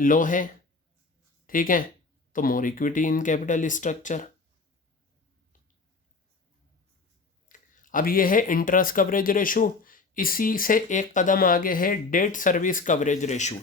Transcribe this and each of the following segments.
लो है, ठीक है, तो मोर इक्विटी इन कैपिटल स्ट्रक्चर। अब ये है इंटरेस्ट कवरेज रेशो। इसी से एक कदम आगे है debt service coverage ratio.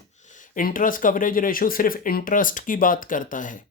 Interest coverage ratio सिर्फ इंटरेस्ट की बात करता है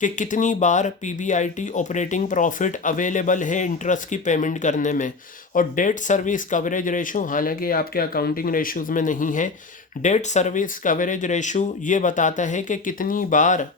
कि कितनी बार पीबीआईटी ऑपरेटिंग प्रॉफिट अवेलेबल है इंटरेस्ट की पेमेंट करने में। और डेट सर्विस कवरेज रेशो, हालांकि आपके अकाउंटिंग रेशोज़ में नहीं है, डेट सर्विस कवरेज रेशो ये बताता है कि कितनी बार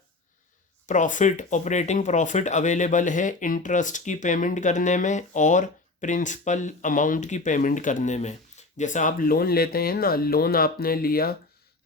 प्रॉफिट, ऑपरेटिंग प्रॉफिट अवेलेबल है इंटरेस्ट की पेमेंट करने में और प्रिंसिपल अमाउंट की पेमेंट करने में। जैसे आप लोन लेते हैं ना, लोन आपने लिया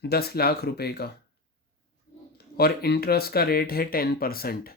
10 लाख रुपए का और इंटरेस्ट का रेट है 10%,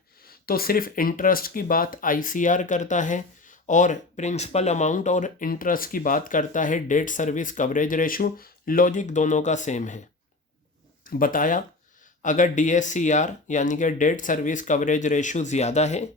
तो सिर्फ इंटरेस्ट की बात आईसीआर करता है और प्रिंसिपल अमाउंट और इंटरेस्ट की बात करता है debt service coverage ratio. Logic दोनों का सेम है। बताया, अगर डीएससीआर यानी कि डेट सर्विस कवरेज रेशो ज़्यादा है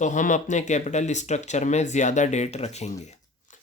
तो हम अपने कैपिटल स्ट्रक्चर में ज़्यादा डेट रखेंगे।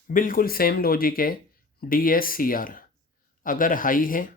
बिल्कुल सेम लॉजिक है। डीएससीआर अगर हाई है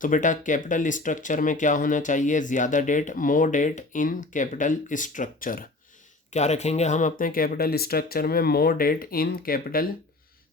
तो बेटा कैपिटल स्ट्रक्चर में क्या होना चाहिए, ज़्यादा debt, more debt in capital structure. क्या रखेंगे हम अपने कैपिटल स्ट्रक्चर में, more debt in capital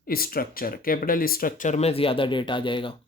structure. Capital structure में ज़्यादा डेट आ जाएगा।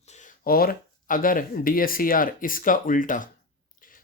और अगर डीएससीआर इसका उल्टा,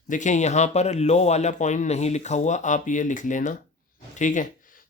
देखिए यहाँ पर लो वाला पॉइंट नहीं लिखा हुआ, आप ये लिख लेना, ठीक है।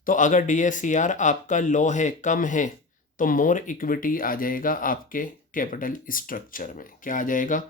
तो अगर डीएससीआर आपका लो है, कम है, तो मोर इक्विटी आ जाएगा आपके कैपिटल स्ट्रक्चर में। क्या आ जाएगा,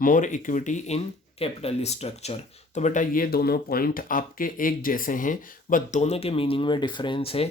मोर इक्विटी इन कैपिटल स्ट्रक्चर। तो बेटा ये दोनों पॉइंट आपके एक जैसे हैं, बस दोनों के मीनिंग में डिफरेंस है।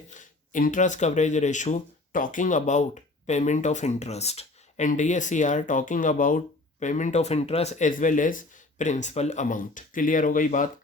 Interest coverage ratio talking about payment of interest and DSCR talking about payment of interest as well as principal amount. Clear हो गई बात।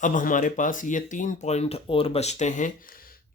अब हमारे पास ये 3 पॉइंट और बचते हैं।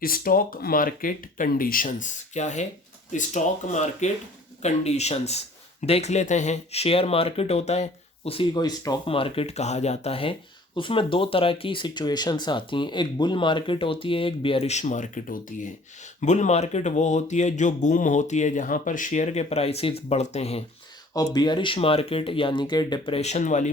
Stock market conditions. क्या है, स्टॉक मार्केट कंडीशंस देख लेते हैं। शेयर मार्केट होता है, उसी को स्टॉक मार्केट कहा जाता है। उसमें 2 तरह की सिचुएशंस आती हैं, एक बुल मार्केट होती है, एक बेयरिश मार्केट होती है। बुल मार्केट वो होती है जो बूम होती है, जहाँ पर शेयर के प्राइसेस बढ़ते हैं। और बियरिश मार्केट यानी कि डिप्रेशन वाली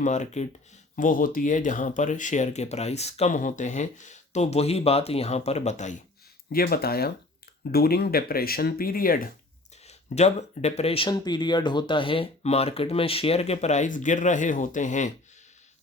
मार्केट वो होती है जहाँ पर शेयर के प्राइस कम होते हैं। तो वही बात यहाँ पर बताई। ये बताया डूरिंग डिप्रेशन पीरियड, जब डिप्रेशन पीरियड होता है, मार्केट में शेयर के प्राइस गिर रहे होते हैं,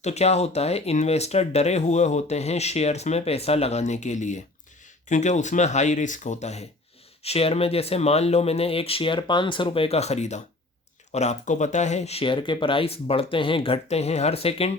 तो क्या होता है, इन्वेस्टर डरे हुए होते हैं शेयर्स में पैसा लगाने के लिए, क्योंकि उसमें हाई रिस्क होता है। शेयर में जैसे मान लो मैंने एक शेयर 500 रुपये का ख़रीदा, और आपको पता है शेयर के प्राइस बढ़ते हैं घटते हैं हर सेकंड।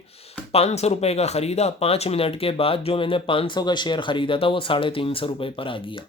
500 रुपये का ख़रीदा, 5 मिनट के बाद जो मैंने 500 का शेयर ख़रीदा था वो 350 रुपये पर आ गया।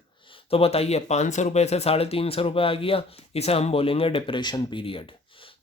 तो बताइए 500 रुपये से 350 रुपये आ गया, इसे हम बोलेंगे डिप्रेशन पीरियड।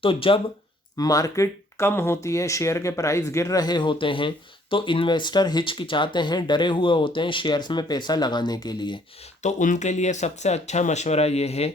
तो जब मार्केट कम होती है, शेयर के प्राइस गिर रहे होते हैं, तो इन्वेस्टर हिचकिचाते हैं, डरे हुए होते हैं शेयर्स में पैसा लगाने के लिए। तो उनके लिए सबसे अच्छा मशवरा ये है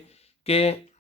कि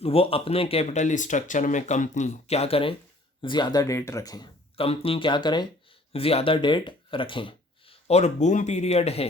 वो अपने कैपिटल स्ट्रक्चर में कंपनी क्या करें, ज़्यादा डेट रखें। कंपनी क्या करें, ज़्यादा डेट रखें। और बूम पीरियड है,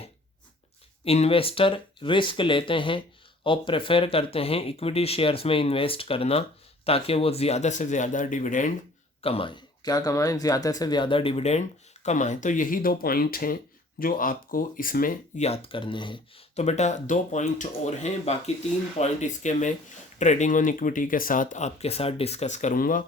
इन्वेस्टर रिस्क लेते हैं और प्रेफर करते हैं इक्विटी शेयर्स में इन्वेस्ट करना, ताकि वो ज़्यादा से ज़्यादा डिविडेंड कमाएं। क्या कमाएं, ज़्यादा से ज़्यादा डिविडेंड कमाएं। तो यही 2 पॉइंट हैं जो आपको इसमें याद करने हैं। तो बेटा 2 पॉइंट और हैं, बाकी 3 पॉइंट इसके मैं ट्रेडिंग ऑन इक्विटी के साथ आपके साथ डिस्कस करूँगा।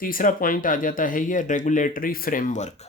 तीसरा पॉइंट आ जाता है ये रेगुलेटरी फ्रेमवर्क।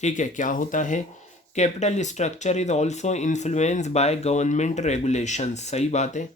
ठीक है, क्या होता है, capital structure is also influence by government regulations. सही बात है।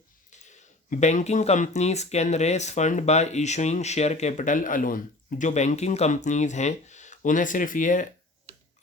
Banking companies can raise fund by issuing share capital alone. जो बैंकिंग कंपनीज हैं उन्हें सिर्फ ये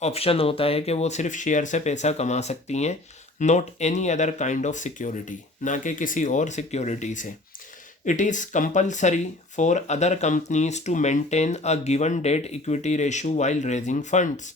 ऑप्शन होता है कि वो सिर्फ शेयर से पैसा कमा सकती हैं, not any other kind of security, ना कि किसी और सिक्योरिटी से। It is compulsory for other companies to maintain a given debt equity ratio while raising funds.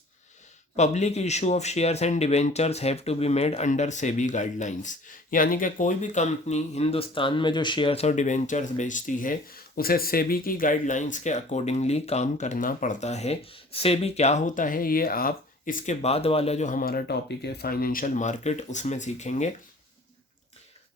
Public issue of shares and debentures have to be made under SEBI guidelines. यानी कि कोई भी company Hindustan में जो shares और debentures बेचती है उसे सेबी की गाइडलाइंस के अकॉर्डिंगली काम करना पड़ता है। सेबी क्या होता है ये आप इसके बाद वाला जो हमारा टॉपिक है फाइनेंशियल मार्केट उसमें सीखेंगे।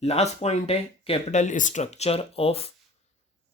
लास्ट पॉइंट है capital structure of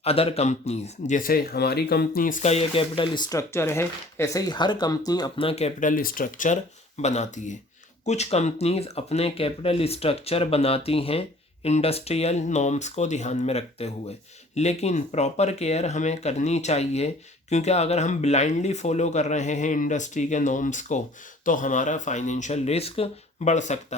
other companies, जैसे हमारी कंपनीज का ये कैपिटल स्ट्रक्चर है, ऐसे ही हर कंपनी अपना कैपिटल स्ट्रक्चर बनाती है। कुछ कंपनीज अपने कैपिटल स्ट्रक्चर बनाती हैं इंडस्ट्रियल नॉर्म्स को ध्यान में रखते हुए, लेकिन प्रॉपर केयर हमें करनी चाहिए, क्योंकि अगर हम ब्लाइंडली फॉलो कर रहे हैं इंडस्ट्री के नॉर्म्स को तो हमारा फाइनेंशियल रिस्क बढ़ सकता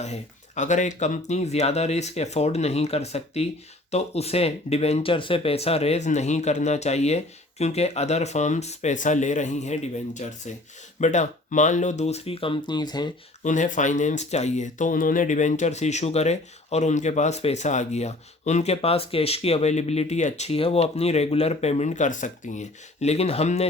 है। अगर एक कंपनी ज़्यादा रिस्क अफोर्ड नहीं कर सकती तो उसे डिवेंचर से पैसा रेज नहीं करना चाहिए, क्योंकि अदर फर्म्स पैसा ले रही हैं डिवेंचर से। बेटा मान लो दूसरी कंपनीज हैं, उन्हें फाइनेंस चाहिए तो उन्होंने डिवेंचर्स इशू करे और उनके पास पैसा आ गया, उनके पास कैश की अवेलेबिलिटी अच्छी है, वो अपनी रेगुलर पेमेंट कर सकती हैं। लेकिन हमने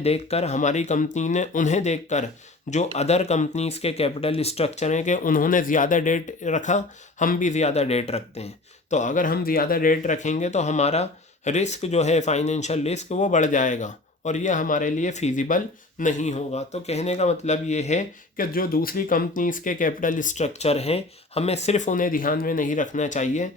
देखकर, हमारी कंपनी ने उन्हें देखकर जो अदर कंपनीज के कैपिटल स्ट्रक्चर हैं कि उन्होंने ज़्यादा डेट रखा, हम भी ज़्यादा डेट रखते हैं, तो अगर हम ज़्यादा डेट रखेंगे तो हमारा रिस्क जो है फाइनेंशियल रिस्क वो बढ़ जाएगा और ये हमारे लिए फीजिबल नहीं होगा। तो कहने का मतलब ये है कि जो दूसरी कंपनीज के कैपिटल स्ट्रक्चर हैं हमें सिर्फ उन्हें ध्यान में नहीं रखना चाहिए,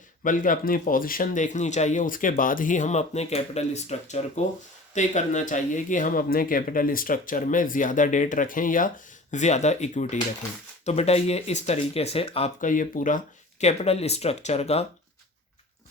बल्कि अपनी पोजीशन देखनी चाहिए, उसके बाद ही हम अपने कैपिटल स्ट्रक्चर को तय करना चाहिए कि हम अपने कैपिटल स्ट्रक्चर में ज़्यादा डेट रखें या ज़्यादा इक्विटी रखें। तो बेटा ये इस तरीके से आपका ये पूरा कैपिटल स्ट्रक्चर का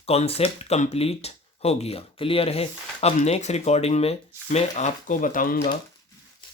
कॉन्सेप्ट कंप्लीट हो गया। क्लियर है। अब नेक्स्ट रिकॉर्डिंग में मैं आपको बताऊंगा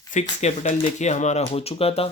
फिक्स कैपिटल, देखिए हमारा हो चुका था।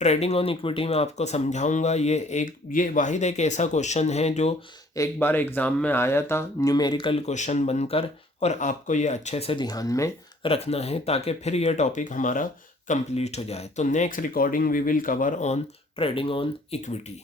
ट्रेडिंग ऑन इक्विटी में आपको समझाऊंगा। ये वाहिद एक ऐसा क्वेश्चन है जो एक बार एग्ज़ाम में आया था न्यूमेरिकल क्वेश्चन बनकर, और आपको ये अच्छे से ध्यान में रखना है ताकि फिर ये टॉपिक हमारा कंप्लीट हो जाए। तो next recording we will cover on trading on equity.